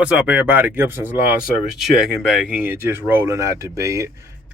What's up, everybody? Gibson's Lawn Service checking back in, just rolling out to bed.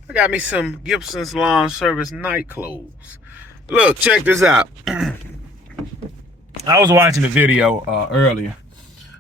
I got me some Gibson's Lawn Service night clothes. Look, check this out. I was watching a video earlier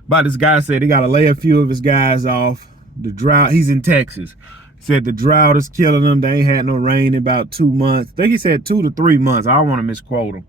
about this guy said he got to lay a few of his guys off. The drought, he's in Texas. Said the drought is killing them. They ain't had no rain in about 2 months. I think he said 2 to 3 months. I don't want to misquote him.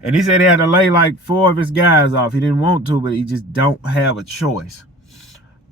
And he said he had to lay like 4 of his guys off. He didn't want to, but he just don't have a choice.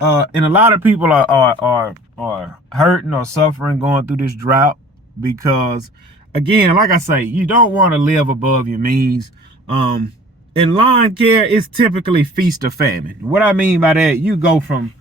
And a lot of people are hurting or suffering going through this drought because, again, like I say, you don't want to live above your means. In lawn care, it's typically feast or famine. What I mean by that, you go from,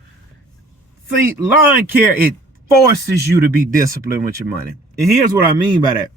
see, lawn care, it forces you to be disciplined with your money. And here's what I mean by that.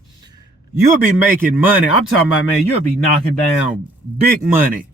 You'll be making money. I'm talking about, man, you'll be knocking down big money.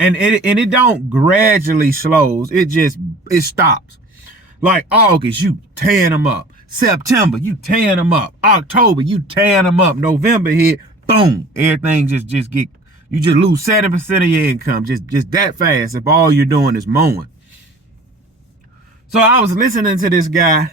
And it don't gradually slows. It stops. Like August, you tearing them up. September, you tearing them up. October, you tearing them up. November hit, boom. Everything just get, you just lose 7% of your income. Just that fast if all you're doing is mowing. So I was listening to this guy.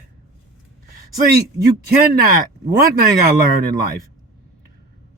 See, you cannot, one thing I learned in life,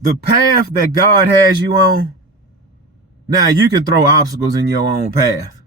the path that God has you on, now, you can throw obstacles in your own path.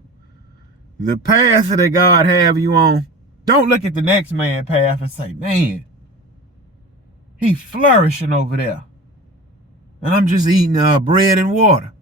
The path that God have you on, don't look at the next man's path and say, man, he flourishing over there. And I'm just eating bread and water.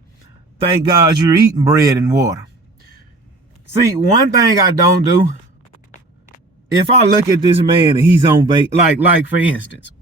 Thank God you're eating bread and water. See, one thing I don't do, if I look at this man and he's on like for instance,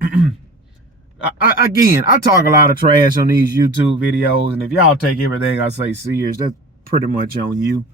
I talk a lot of trash on these YouTube videos, and if y'all take everything I say serious, that's pretty much on you.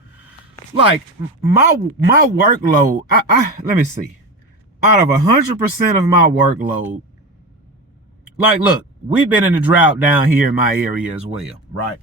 Like, my workload, let me see. Out of 100% of my workload, like, look, we've been in a drought down here in my area as well, right?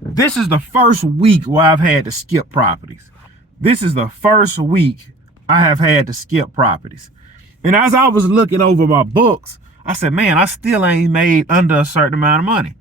This is the first week where I've had to skip properties. This is the first week I have had to skip properties. And as I was looking over my books, I said, man, I still ain't made under a certain amount of money.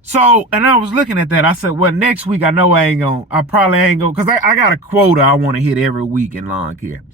So, and I was looking at that. I said, well, next week, I know I probably ain't gonna, because I got a quota I want to hit every week in lawn care.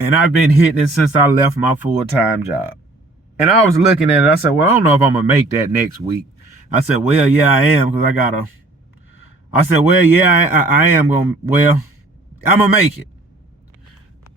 And I've been hitting it since I left my full-time job. And I was looking at it. I said, well, I don't know if I'm going to make that next week. I said, well, yeah, I am, because I said, well, yeah, I am going to, well, I'm going to make it.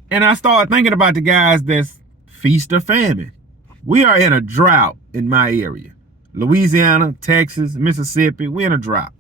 And I started thinking about the guys that's feast or famine. We are in a drought in my area. Louisiana, Texas, Mississippi, we're in a drought.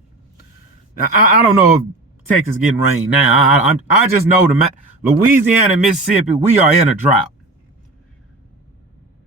Now, I don't know if Texas is getting rain now. I just know Louisiana and Mississippi, we are in a drought.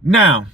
Now,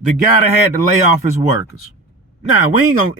the guy that had to lay off his workers. Now, we ain't gonna,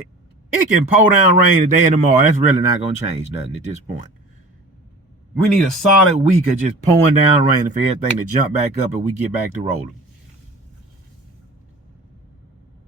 it can pour down rain today and tomorrow. That's really not gonna change nothing at this point. We need a solid week of just pouring down rain for everything to jump back up and we get back to rolling.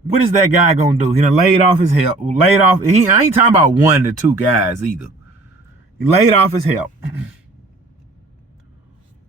What is that guy gonna do? He done laid off his help. I ain't talking about 1 to 2 guys either. He laid off his help.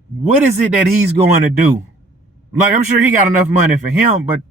What is it that he's going to do? Like, I'm sure he got enough money for him, but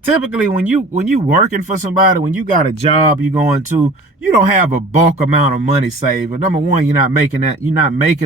typically when you working for somebody, when you got a job you going to, you don't have a bulk amount of money saved. But number one, you're not making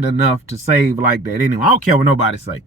enough to save like that anyway. I don't care what nobody say.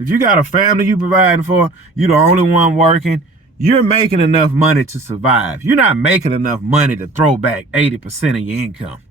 If you got a family you providing for, you're the only one working, you're making enough money to survive. You're not making enough money to throw back 80% of your income.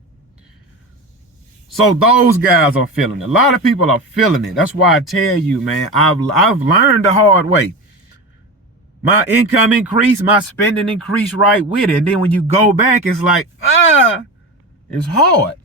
So those guys are feeling it. A lot of people are feeling it. That's why I tell you, man, I've learned the hard way. My income increased, my spending increased right with it. And then when you go back, it's like, it's hard.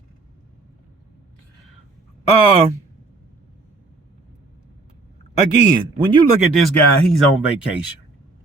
Again, when you look at this guy, he's on vacation.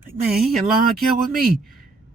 Like, man, he in lawn care with me.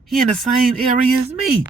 He in the same area as me.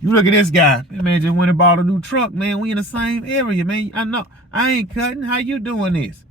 You look at this guy, man, just went and bought a new truck, man. We in the same area, man. I know, I ain't cutting. How you doing this?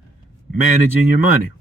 Managing your money.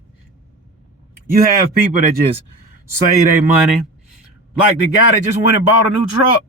You have people that just save their money. Like the guy that just went and bought a new truck.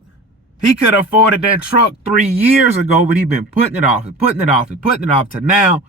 He could have afforded that truck 3 years ago, but he been putting it off and putting it off and putting it off to now.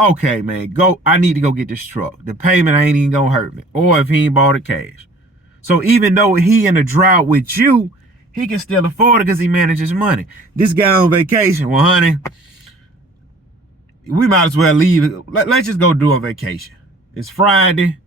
Okay, man, I need to go get this truck. The payment ain't even gonna hurt me. Or if he ain't bought it cash. So even though he in a drought with you, He can still afford it because he manages money. This guy on vacation, well, honey, we might as well leave. Let's just go do a vacation. It's Friday.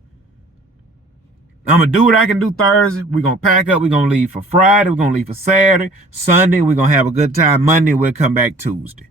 I'm going to do what I can do Thursday. We're going to pack up. We're going to leave for Friday. We're going to leave for Saturday. Sunday, we're going to have a good time. Monday, we'll come back Tuesday.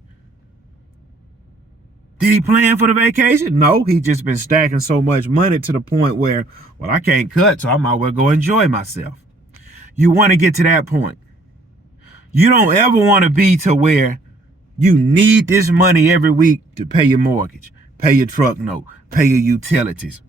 Did he plan for the vacation? No, he just been stacking so much money to the point where, well, I can't cut, so I might well go enjoy myself. You want to get to that point. You don't ever want to be to where you need this money every week to pay your mortgage, pay your truck note, pay your utilities.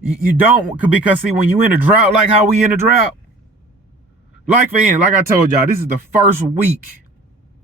You don't, because see, when you in a drought like how we in a drought, like I told y'all, this is the first week.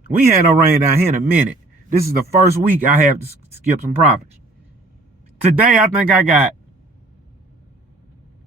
We had no rain down here in a minute. This is the first week I have to skip some properties. Today, I think I got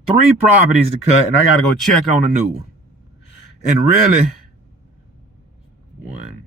3 properties to cut, and I got to go check on a new one. And really, one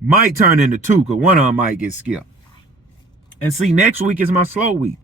might turn into 2, because one of them might get skipped. And see, next week is my slow week.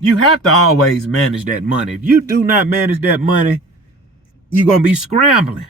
You have to always manage that money. If you do not manage that money, you're going to be scrambling.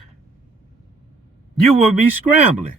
You will be scrambling.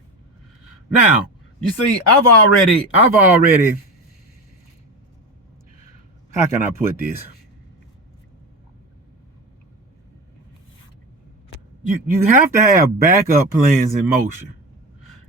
Now, you see, I've already, how can I put this? You have to have backup plans in motion.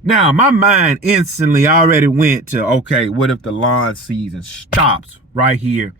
Now, my mind instantly already went to, okay, what if the lawn season stops right here,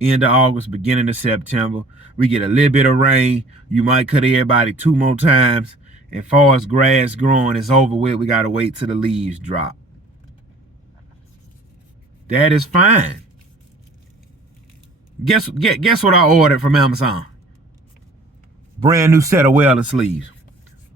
end of August, beginning of September? We get a little bit of rain. You might cut everybody 2 more times. And far as grass growing is over with, we got to wait till the leaves drop. That is fine. Guess what I ordered from Amazon? Brand new set of welder sleeves.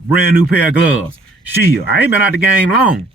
Brand new pair of gloves. Shield. I ain't been out the game long.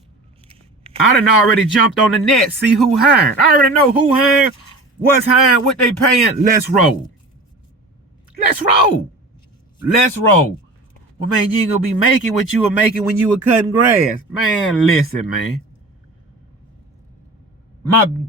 I done already jumped on the net, see who hiring. I already know who hiring, what's hiring, what they paying. Let's roll. Let's roll. Let's roll. Well, man, you ain't gonna be making what you were making when you were cutting grass. Man, listen, man.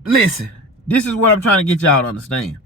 Listen, this is what I'm trying to get y'all to understand.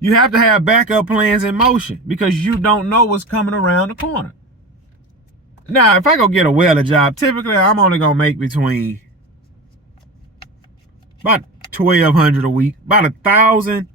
You have to have backup plans in motion because you don't know what's coming around the corner. Now, if I go get a welder job, typically I'm only gonna make between about $1,200 a week, about $1,000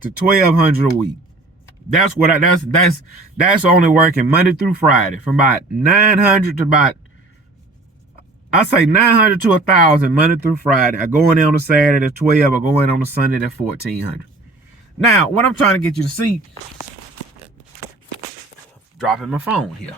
to $1,200 a week. That's what that's only working Monday through Friday from about 900 to about, I say 900 to 1,000 Monday through Friday. I go in there on a Saturday at 12. I go in on a Sunday at 1,400. Now, what I'm trying to get you to see, dropping my phone here.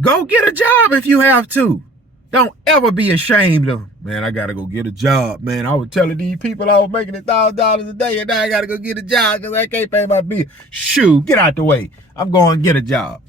Go get a job if you have to. Don't ever be ashamed of, man, I gotta go get a job, man. I was telling these people I was making $1,000 a day and now I gotta go get a job because I can't pay my bill. Shoot, get out the way. I'm going to get a job.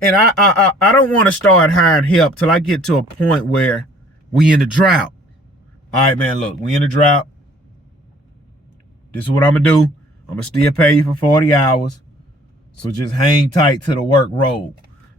And I don't want to start hiring help till I get to a point where we in a drought. All right, man, look, we in a drought. This is what I'm gonna do. I'm gonna still pay you for 40 hours. So just hang tight to the work road.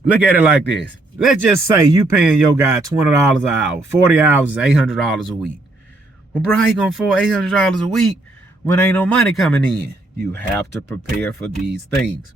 Look at it like this. Let's just say you paying your guy $20 an hour. 40 hours is $800 a week. Well, bro, how you gonna afford $800 a week when ain't no money coming in? You have to prepare for these things.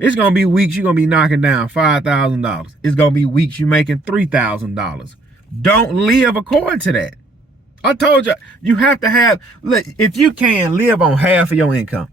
It's gonna be weeks you're gonna be knocking down $5,000. It's gonna be weeks you making $3,000. Don't live according to that. I told you, you have to have, look, if you can, live on half of your income.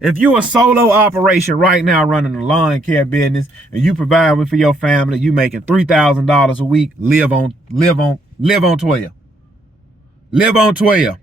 If you're a solo operation right now running a lawn care business and you provide for your family, you making $3,000 a week, live on 12. Live on 12.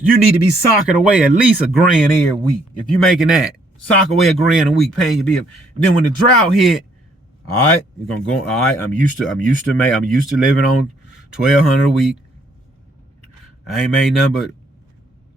You need to be socking away at least $1,000 every week. If you're making that, sock away $1,000 a week, paying your bill. And then when the drought hit, all right, we're gonna go. All right, I'm used to living on $1,200 a week. I ain't made nothing but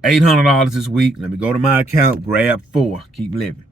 $800 this week. Let me go to my account, grab 4, keep living.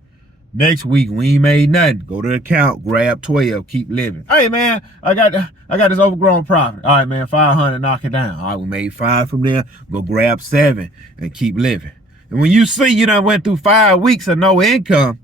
Next week, we ain't made nothing. Go to the account, grab 12, keep living. Hey man, I got this overgrown property. All right, man, 500, knock it down. All right, we made 5 from there. Go grab 7 and keep living. And when you see you done went through 5 weeks of no income,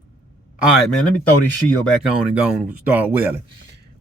all right, man, let me throw this shield back on and go and start welling.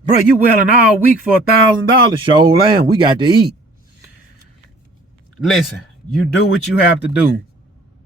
Bro, you welling all week for $1,000. Show land, we got to eat. Listen, you do what you have to do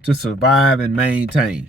to survive and maintain.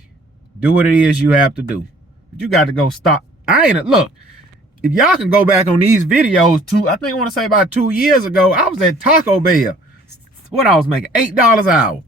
Do what it is you have to do. But you got to go stop. Look, if y'all can go back on these videos I think I want to say about 2 years ago, I was at Taco Bell. What I was making, $8 an hour.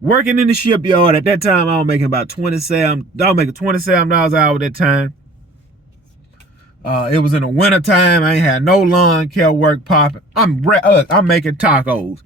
Working in the shipyard. At that time, I was making about $27 an hour at that time. It was in the winter time. I ain't had no lawn care work popping. I'm making tacos.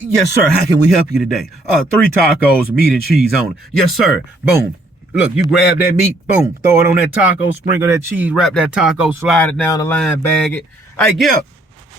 Yes, sir. How can we help you today? 3 tacos, meat and cheese on it. Yes, sir. Boom. Look, you grab that meat, boom, throw it on that taco, sprinkle that cheese, wrap that taco, slide it down the line, bag it. Hey, get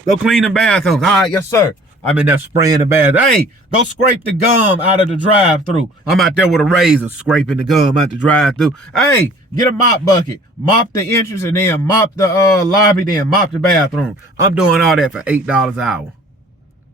go clean the bathrooms. All right, yes, sir. I'm in there spraying the bath. Hey, go scrape the gum out of the drive-thru. I'm out there with a razor scraping the gum out the drive-thru. Hey, get a mop bucket, mop the entrance, and then mop the lobby, then mop the bathroom. I'm doing all that for $8 an hour.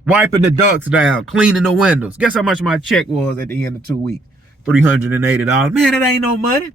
Wiping the ducts down, cleaning the windows. Guess how much my check was at the end of 2 weeks? $380. Man, it ain't no money.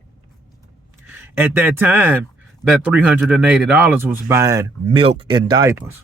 At that time, that $380 was buying milk and diapers.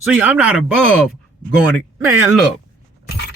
See, I'm not above going to, man, look,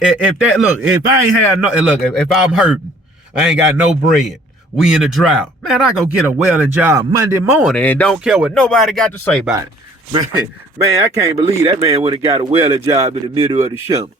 if I ain't had no, look, if I'm hurting, I ain't got no bread, we in a drought, man, I go get a welding job Monday morning and don't care what nobody got to say about it. Man, I can't believe that man would have got a welding job in the middle of the summer.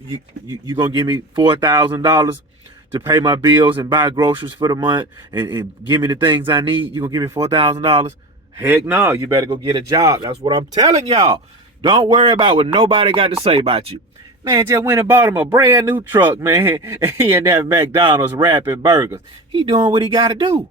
You gonna give me $4,000 to pay my bills and buy groceries for the month and give me the things I need? You gonna give me $4,000? Heck no, you better go get a job. That's what I'm telling y'all. Don't worry about what nobody got to say about you. Man just went and bought him a brand new truck, man. And he in that McDonald's wrapping burgers. He doing what he got to do.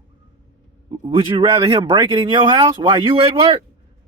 Would you rather him break it in your house while you at work?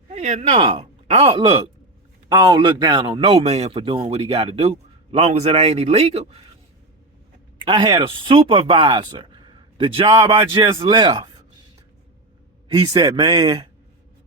Hell no. I don't look down on no man for doing what he got to do, long as it ain't illegal. I had a supervisor, the job I just left. He said, man,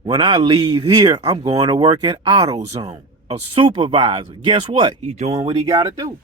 when I leave here, I'm going to work at AutoZone. A supervisor. Guess what? He doing what he got to do.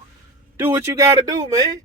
Do what you got to do, man.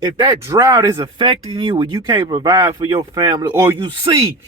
If that drought is affecting you and you can't provide for your family, or you see,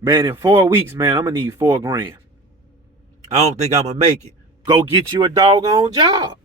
man, in 4 weeks, man, I'm going to need $4 grand. I don't think I'm going to make it. Go get you a doggone job.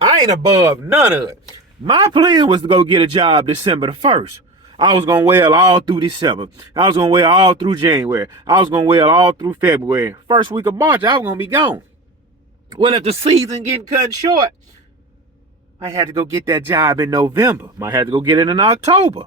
I ain't above none of it. My plan was to go get a job December the 1st. I was going to weld all through December. I was going to weld all through January. I was going to weld all through February. First week of March, I was going to be gone. Well, if the season getting cut short, I had to go get that job in November. I had to go get it in October.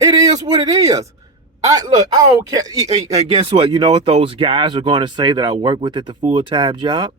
It is what it is. I don't care. And guess what? You know what those guys are going to say that I work with at the full-time job?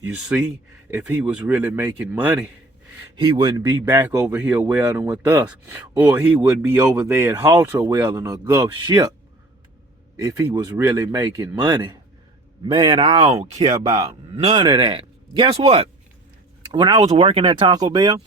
You see, if he was really making money, he wouldn't be back over here welding with us, or he wouldn't be over there at Halter welding a Gulf ship. If he was really making money, man, I don't care about none of that. Guess what? When I was working at Taco Bell,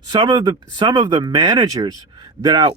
some of the managers that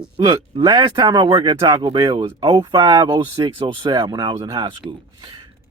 last time I worked at Taco Bell was 05, 06, 07 when I was in high school.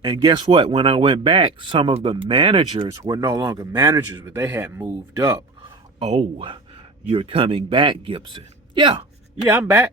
And guess what? When I went back, some of the managers were no longer managers, but they had moved up. Oh, you're coming back, Gibson. Yeah, I'm back.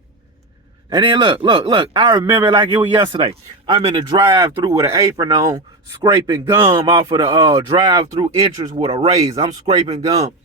And then look, I remember like it was yesterday. I'm in the drive-thru with an apron on, scraping gum off of the drive-thru entrance with a razor. I'm scraping gum.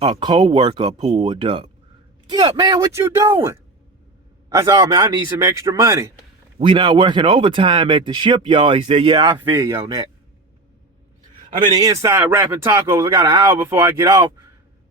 A co-worker pulled up. Yeah, man, what you doing? I said, oh, man, I need some extra money. We not working overtime at the shipyard. He said, yeah, I feel you on that. I'm in the inside wrapping tacos. I got an hour before I get off.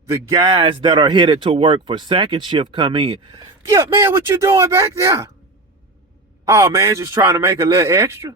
The guys that are headed to work for second shift come in. Yeah, man, what you doing back there? Oh, man, just trying to make a little extra.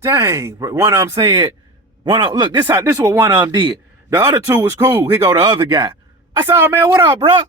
Dang. One of them said, look, this is what one of them did. The other two was cool. He go the other guy. I said, oh, man, what up, bro?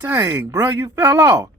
Dang, bro, you fell off.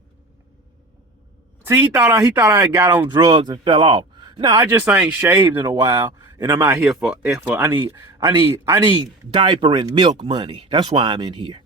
See, he thought I had got on drugs and fell off. No, I just ain't shaved in a while, and I'm out here for I need diaper and milk money. That's why I'm in here.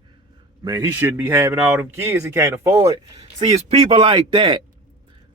Man, he shouldn't be having all them kids. He can't afford it. See, it's people like that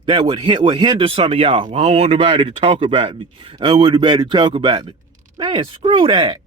would hinder some of y'all. Well, I don't want nobody to talk about me. I don't want nobody to talk about me. Man, screw that.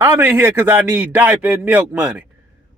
I'm in here because I need diaper and milk money.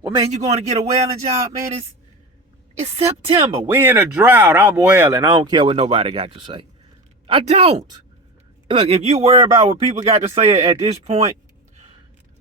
Well, man, you going to get a welding job? Man, it's September. We in a drought. I'm welding. I don't care what nobody got to say. I don't. Look, if you worry about what people got to say at this point,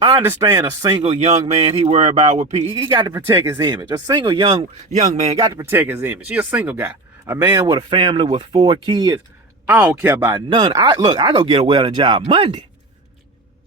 I understand a single young man, he worry about what people, he got to protect his image. A single young man got to protect his image. He a single guy. A man with a family with 4 kids, I don't care about none. I go get a welding job Monday.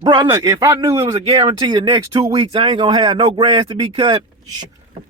Bro, look, if I knew it was a guarantee the next 2 weeks I ain't gonna have no grass to be cut,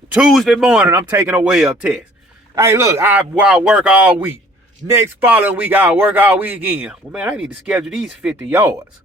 Tuesday morning I'm taking a weld test. Hey, look, I'll work all week. Next following week I'll work all week again. Well, man, I need to schedule these 50 yards.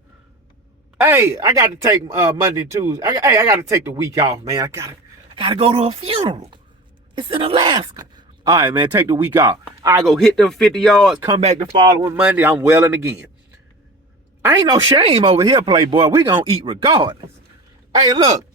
Hey, I got to take Monday and Tuesday. I got to take the week off, man. I gotta go to a funeral. It's in Alaska. All right, man, take the week off. I go hit them 50 yards, come back the following Monday, I'm welding again. I ain't no shame over here, Playboy. We gonna eat regardless. Hey, look.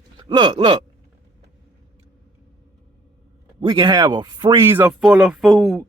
We can have a freezer full of food.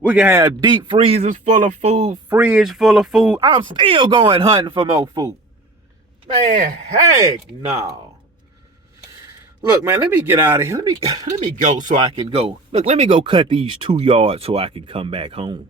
We can have deep freezers full of food, fridge full of food. I'm still going hunting for more food. Man, heck no. Look, man, let me get out of here. Let me go so I can go. Look, let me go cut these 2 yards so I can come back home.